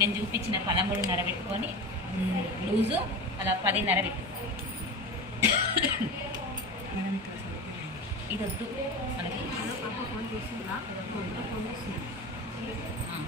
నేను చూపించిన 13.5 పెట్టుకొని లూజు అలా 10.5 పెట్టు. ఇది వద్దు మనకి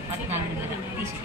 14.5 తీసి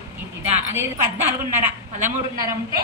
అనేది 14.5 13.5 ఉంటే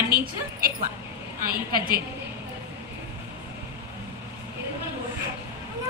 1 ఇంచ్ ఎక్కువ. ఇది కట్ చేయండి.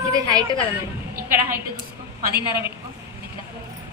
ఇది హైట్ కదా మేడం, ఇక్కడ హైట్ చూసుకో 10.5 పెట్టుకో. ఇట్లా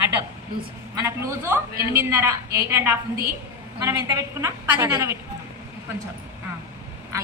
అడ్డం లూజ్ మనకు లూజు 8.5 8.5 ఉంది. మనం ఎంత పెట్టుకున్నాం 10.5 పెట్టుకున్నాం. కొంచెం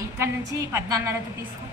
ఇక్కడ నుంచి 14.5 తీసుకో.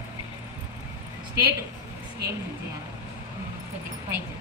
స్కేల్ చేయాలి కొద్దిగా పైకి.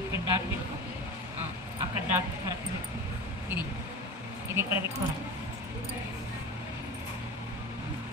ఇక్కడ డాట్ పెట్టుకో. అక్కడ డాట్ కరెక్ట్ పెట్టుకో. ఇది ఇక్కడ పెట్టుకోరా.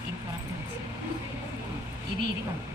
ఇది కరెక్ట్ ఇది కరెక్ట్.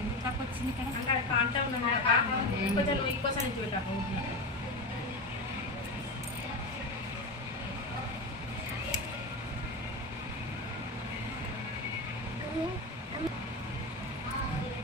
ఎంత తక్కువ వచ్చింది ఇక్కడ.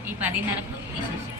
ఈ 10.5కు తీసేసి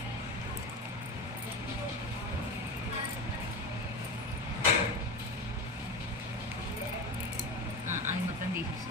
అది మొత్తం తీసేసి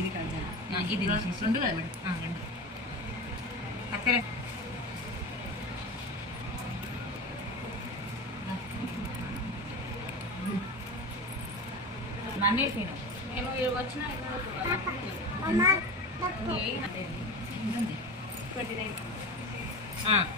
ఇది కాదు ఇది తీసేసి 2 కదా మేడం 2 కత్తెర నన్నేసినా వచ్చిన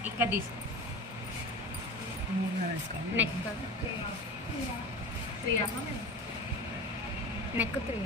ఇక్కడ తీసుకో. నెక్ 3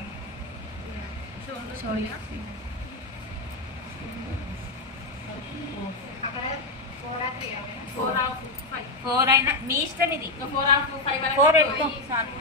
4 అయినా మీ ఇష్టం. ఇది 4 పెట్టుకో చాలు.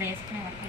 వేసుకునే వరకు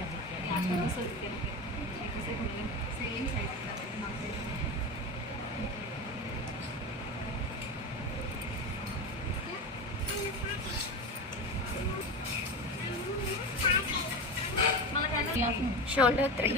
షోల్డర్ 3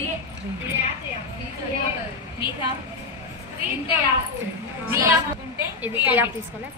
ఇది 3 తీసుకోలే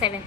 7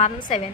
ఆర్మ్ 7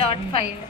డాట్ 5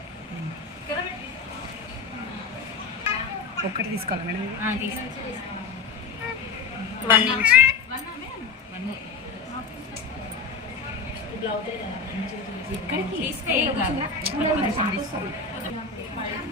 ఒక్కటి తీసుకోవాలి మేడం. 1 ఇంచ్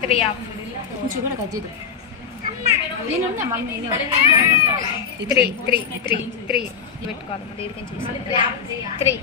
3 కొంచెం కూడా కట్ చేయదు. 3 పెట్టుకోవాలి. దీనికి 3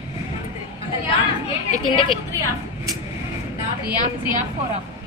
కిందకి 3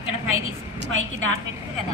ఇక్కడ 5 తీసుకో. 5కి డాట్ పెట్టుకో కదా.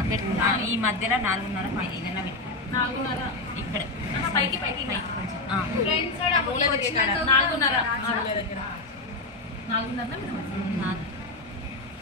ఈ మధ్యలో 4.5 5 ఏదైనా పెట్టు. ఇక్కడ పైకి కొంచెం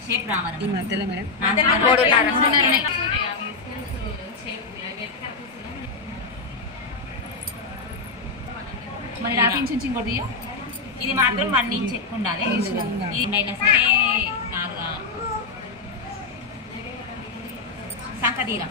షేప్ రావాలి. ఈ మధ్యలో మేడం 3.5 మరి 1/2 ఇంచ్ నుంచి ఇంకోటి. ఇది మాత్రం 1 ఇంచ్ ఎక్కువ ఉండాలి. ఇది అయినా సరే సంకదీరా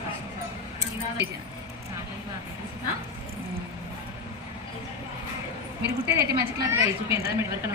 మీరు కుట్టేది అయితే మంచి క్లాత్గా చూపించారు కదా. మీరు ఎవరికైనా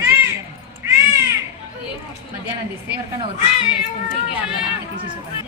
మధ్యాహ్నం తీస్తే ఎవరికైనా వచ్చి వేసుకుంటే తీసేసేవాళ్ళు.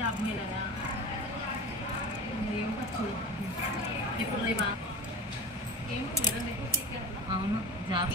అవును జాబ్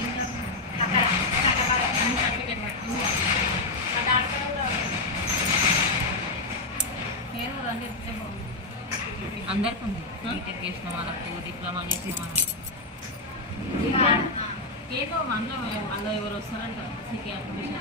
అందరికి ఉంది. బీటెక్ చేసిన వాళ్ళకు, డిప్లొమా చేసిన వాళ్ళకు. ఏదో అందులో ఎవరు వస్తారంట సిటీ అప్లికేషన్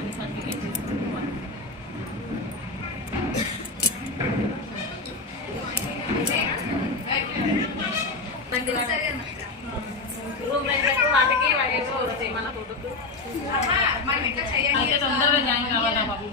అని సర్టిఫికేట్ చేసుకోవాలి. రూమ్ రెంట్లకు వాటికి వస్తాయి మన ఫోటోకు. అయితే తొందరగా జాయిన్ కావాలా బాబు.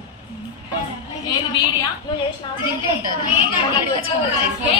ఏది బీడియా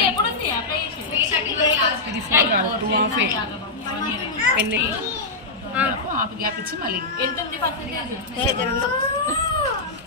ఎప్పుడు అప్లై చేసి హాఫ్ గ్యాప్ ఇచ్చి మళ్ళీ రెండు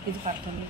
ఇది పడుతుంది.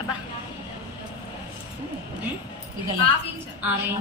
అబ్బా ఇది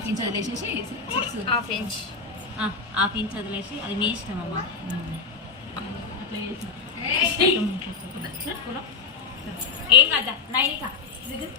ఇంచ్ వదిలేసేసి 6 హాఫ్ ఇంచ్ హాఫ్ ఇంచ్ వదిలేసి అది మీ ఇష్టం అమ్మా. ఏం కదా నైనిక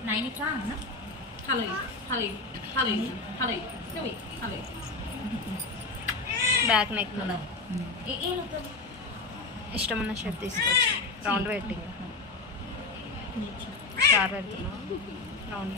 నైనిక అన్న hello hello hello hello hello back neck ఇష్టమన్న షర్ట్ తీసుకోవచ్చు. రౌండ్ వెయిటింగ్ స్టార్ పెడుతున్నాం రౌండ్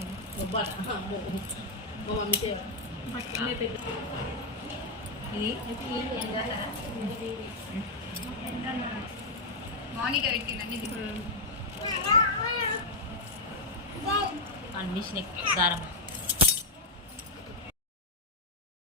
మిషన్ దారం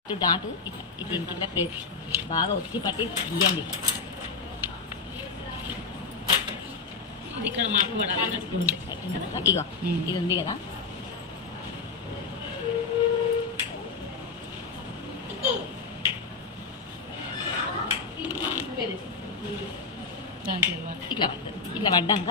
డాటు ఇది ఇంటిలో ప్లేట్ బాగా ఒత్తి పట్టి ఇవ్వండి. ఇది ఇక్కడ మాకు పడాలి. ఇగో ఇది ఉంది కదా, ఇట్లా పడుతుంది. ఇట్లా పడ్డాక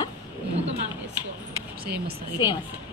సేమ్ వస్తుంది. సేమ్ వస్తుంది.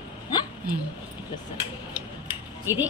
ఇట్లా వస్తుంది. ఇది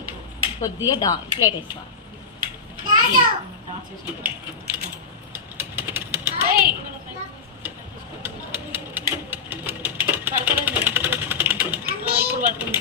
కొద్దిగా ప్లేట్ వేసుకోవాలి. ఇప్పుడు పడుతుంది.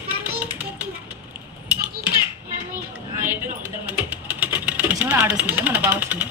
మిషన్ ఆర్డర్ వస్తుంది మన బాగా వస్తుంది.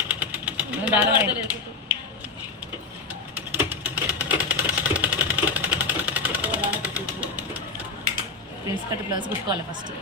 ప్రిన్స్ కట్ బ్లౌజ్ కుట్టుకోవాలి ఫస్ట్.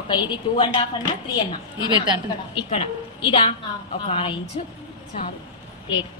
ఒక ఇది 2.5 అన్న 3 అన్న ఈ పెద్ద అంటే ఇక్కడ ఇదా ఒక 1/2 ఇంచు చాలు. ప్లేట్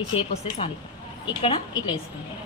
ఈ షేప్ వస్తే చాలు. ఇక్కడ ఇట్లా వేసుకుంటాం.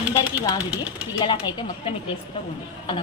అందరికీ కాదు, ఇది పిల్లలకైతే మొత్తం ఇట్లా వేసుకుంటూ ఉంది. అలా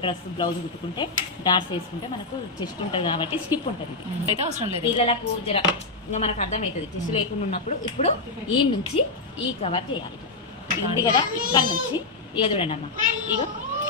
డ్రెస్ బ్లౌజ్ కుట్టుకుంటే డాట్స్ వేసుకుంటే మనకు చెస్ట్ ఉంటుంది కాబట్టి స్టిప్ ఉంటుంది. అయితే అవసరం లేదు. పిల్లలకు జర ఇంకా మనకు అర్థమవుతుంది చెస్ట్ లేకుండా ఉన్నప్పుడు. ఇప్పుడు ఈ నుంచి ఈ కవర్ చేయాలి. ఇది ఉంది కదా, ఇక్కడ నుంచి ఇక చూడండి అమ్మ, ఇక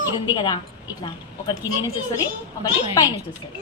ఇది ఉంది కదా, ఇట్లా ఒకటి కింది నుంచి వస్తుంది, ఒకటి పై నుంచి వస్తుంది.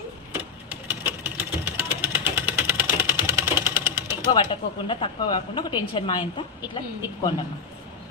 ఎక్కువ పట్టకోకుండా తక్కువ కాకుండా ఒక టెన్షన్ మా ఎంత ఇట్లా తిప్పుకోండి అమ్మ.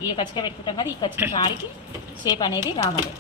ఈ కచ్చిక పెట్టుకుంటాం కదా, ఈ కచ్చిక కాడికి షేప్ అనేది రావాలి.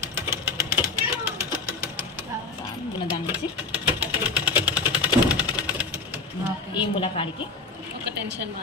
దాని నుంచి ఈ ముల కాడికి ఒక టెన్షన్ మా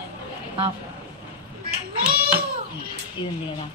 ఇది ఉంది కదా,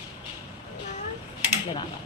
ఇట్లా రావాలి.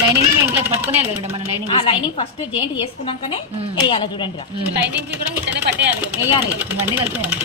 లైనింగ్ ఇంట్లో పట్టుకునే కదా మన లైనింగ్. ఆ లైనింగ్ ఫస్ట్ జాయింట్ చేసుకున్నాకనే వేయాలి. చూడండి లైనింగ్ కూడా ఇట్లనే పట్టేయాలి, వేయాలి. ఇవన్నీ కలిపేయాలి.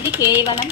ఇది కేవలం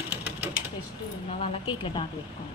చెస్ట్ ఉన్న వాళ్ళకి ఇట్లా డాట్ పెట్టుకోవాలి.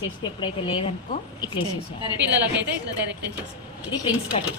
చెస్ట్ ఎప్పుడైతే లేదనుకో ఇట్లా వేసేసారు. పిల్లలకైతే ఇట్లా డైరెక్ట్ వేసేసి. ఇది ప్రిన్స్ కట్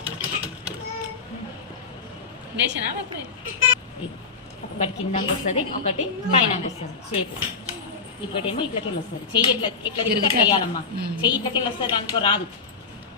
ఒకటి కింద వస్తుంది, ఒకటి పైన వస్తుంది షేప్. ఇంకోటేమో ఇట్లకెళ్ళి వస్తుంది. చెయ్యి ఎట్లా ఎట్లా తిరిగి చేయాలమ్మా. చెయ్యి ఇట్లకెళ్ళి వస్తుంది అనుకో రాదు,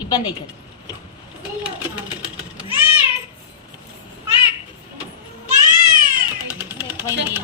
ఇబ్బంది అవుతుంది.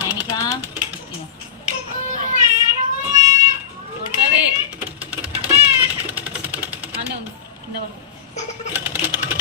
నైనిక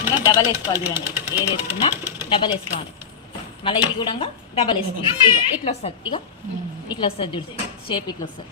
ఇంకా డబల్ వేసుకోవాలి. చూడండి ఏది వేసుకున్నా డబల్ వేసుకోవాలి. మళ్ళీ ఇది కూడా డబల్ వేసుకోవాలి. ఇక ఇట్లా వస్తుంది, ఇక ఇట్లా వస్తుంది చూడు షేప్ ఇట్లా వస్తుంది.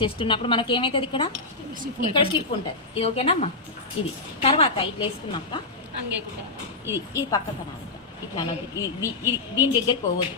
చెస్ట్ ఉన్నప్పుడు మనకి ఏమవుతుంది, ఇక్కడ ఇక్కడ స్టిప్ ఉంటుంది. ఇది ఓకేనమ్మా. ఇది తర్వాత ఇట్లా వేసుకున్నాక ఇది ఇది పక్కకు అనాలి. ఇట్లా అనద్దు, దీని దగ్గరికి పోవద్దు.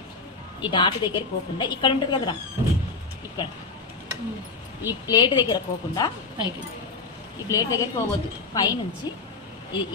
ఈ డాట్ దగ్గరికి పోకుండా ఇక్కడ ఉంటుంది కదరా, ఇక్కడ ఈ ప్లేట్ దగ్గర పోకుండా పైకి, ఈ ప్లేట్ దగ్గరికి పోవద్దు. పైనుంచి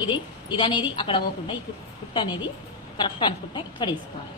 ఇది ఇది అనేది అక్కడ పోకుండా ఈ కుట్ట అనేది కరెక్ట్ అనుకుంటా ఇక్కడ వేసుకోవాలి.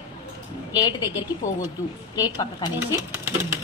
ప్లేట్ దగ్గరికి పోవద్దు. ప్లేట్ పక్కకు అనేసి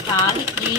కాలు ఈ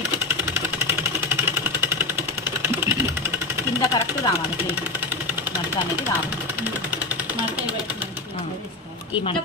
కింద కరెక్ట్ రావాలి. ప్లేట్ మడత అనేది రావాలి. ఈ మడత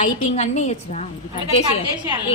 పైపింగ్ అన్నీ వేయచ్చురా. ఇది కట్ చేసేయాలి,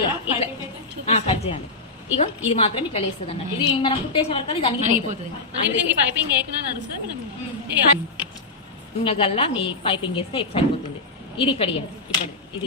కట్ చేయాలి. ఇక ఇది మాత్రం ఇట్లా లేస్తుంది అన్నట్టు. ఇది మనం కుట్టేసే వరకు ఇది అణిగిపోతుంది. పైపింగ్ వేయకుండా నడుస్తుంది ఇంకా గల్లా మీ పైపింగ్ వేస్తే ఎక్కువ సరిపోతుంది. ఇది ఇక్కడ ఇవ్వండి. ఇక్కడ ఇది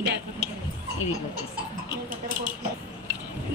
ఇది ఇట్లా వచ్చేసి.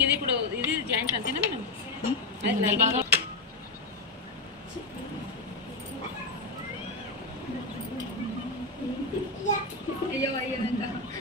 ఇది ఇప్పుడు ఇది జాయింట్ అంతేనా మేడం?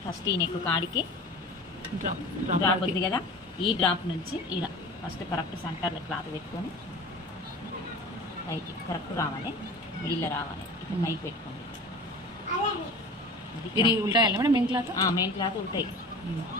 ఫస్ట్ ఈ నెక్ కాడికి డ్రాప్ ఉంది కదా, ఈ డ్రాప్ నుంచి ఇలా ఫస్ట్ కరెక్ట్ సెంటర్లో క్లాత్ పెట్టుకొని పైకి కరెక్ట్ రావాలి, మిడిల్లో రావాలి. ఇప్పుడు పైకి పెట్టుకోండి. ఇది ఉల్టా madam main cloth? Main cloth ఉంటాయి.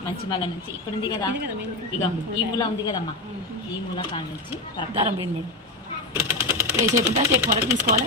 మంచి మళ్ళీ నుంచి ఇక్కడ ఉంది కదా, ఇక ఈ మూల ఉంది కదమ్మా, ఈ మూల కాడ నుంచి కరెక్ట్ దారం పోయింది మేడం. ఏ షేప్ ఉంటే షేప్ వరకు తీసుకోవాలి.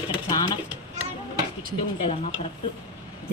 ఇక్కడ చాలా స్టిచ్ ఉంటుందమ్మా, correct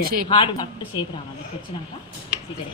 Shape. Hard correct shape రావాలి. ఇక్కడ వచ్చినాక సిజర్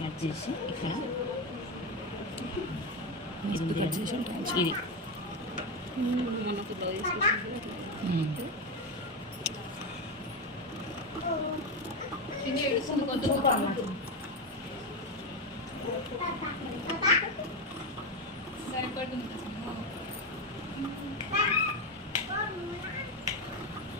కట్ చేసి ఇక్కడ ఇది ఉంది కట్ కదా, చేసి ఇది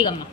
ఇగమ్మా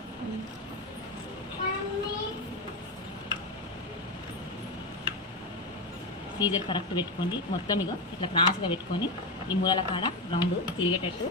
సీజర్ కరెక్ట్ పెట్టుకోండి. మొత్తం ఇక ఇట్లా క్రాస్గా పెట్టుకొని ఈ మూలల కాడ రౌండ్ తిరిగేటట్టు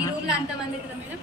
ఈ రూమ్లో అంతమంది కదా మేడం?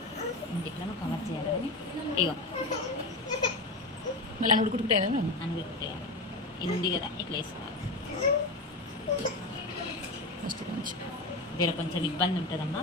ఇట్లా కవర్ చేయాలని ఇగో మళ్ళీ ఉడుకుంటాయి కదా మేడం? అని పెట్టేయాలి. ఇది ఉంది కదా, ఇట్లా వేసుకోవాలి. ఫస్ట్ కొంచెం జర కొంచెం ఇబ్బంది ఉంటుందమ్మా,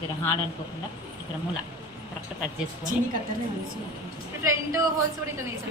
జర హార్డ్ అనుకోకుండా ఇక్కడ మూల కరెక్ట్ కట్ చేసుకొని రెండు హోల్స్ కూడా ఇక్కడ వేసాం.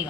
ఇక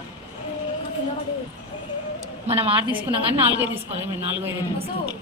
మనం 6 తీసుకున్నాం కానీ 4 తీసుకోవాలి మేడం. 4, 5 తీసుకోవాలి.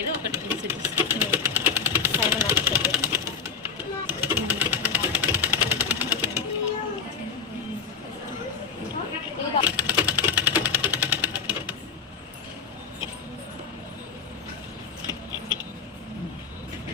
ఏదో ఒకటి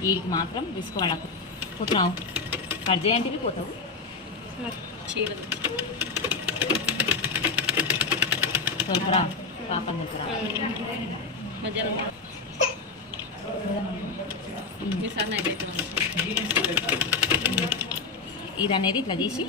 వీటికి మాత్రం తీసుకోవాలి. పోతున్నావు కట్ చేయంటివి పోతావు. తొలకరా పాపం దగ్గర ఇది అనేది ఇట్లా తీసి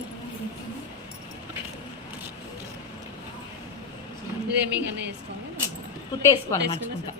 కుట్టేసుకోవాలి. మర్చుకుంటా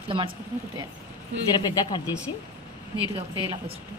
ఇట్లా మర్చుకుంటున్నా కుట్టేయాలి. జర పెద్ద కట్ చేసి నీట్గా ఒకటేలా ఫస్ట్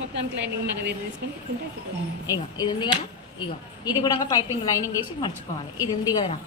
మొత్తానికి లైనింగ్ మన వేరు తీసుకొని కుట్టుంటే ఇగో ఇది ఉంది కదా, ఇగో ఇది కూడా పైపింగ్ లైనింగ్ వేసి మర్చుకోవాలి. ఇది ఉంది కదరా,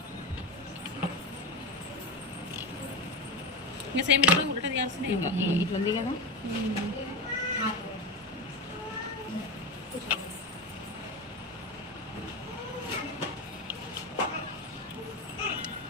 ఇంకా సేమ్ కూడా ఉల్టా తీయాల్సిన ఇగో ఇట్లా ఉంది కదా.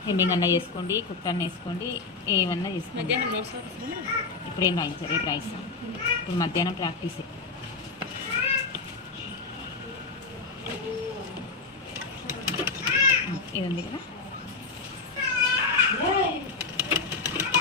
హెమ్మింగ్ అన్న వేసుకోండి, కుక్కన్న వేసుకోండి, ఏమన్నా చేసుకోండి. మధ్యాహ్నం నోట్స్ వస్తుంది. ఇప్పుడు ఏం రాయించారు, రేపు రాయిస్తాం. ఇప్పుడు మధ్యాహ్నం ప్రాక్టీస్. ఇది ఉంది కదా,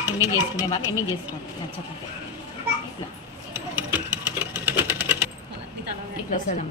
హెమ్మింగ్ చేసుకునే వాళ్ళు హెమ్మింగ్ చేసుకోండి. నచ్చకపోతే ఇట్లా ఇట్లా వస్తాం.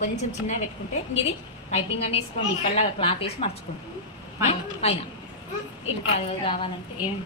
కొంచెం చిన్నగా పెట్టుకుంటే ఇది పైపింగ్ అని వేసుకోండి. ఇక్కడ క్లాత్ వేసి మర్చుకోండి. పైన పైన ఇట్లా కావాలంటే ఏం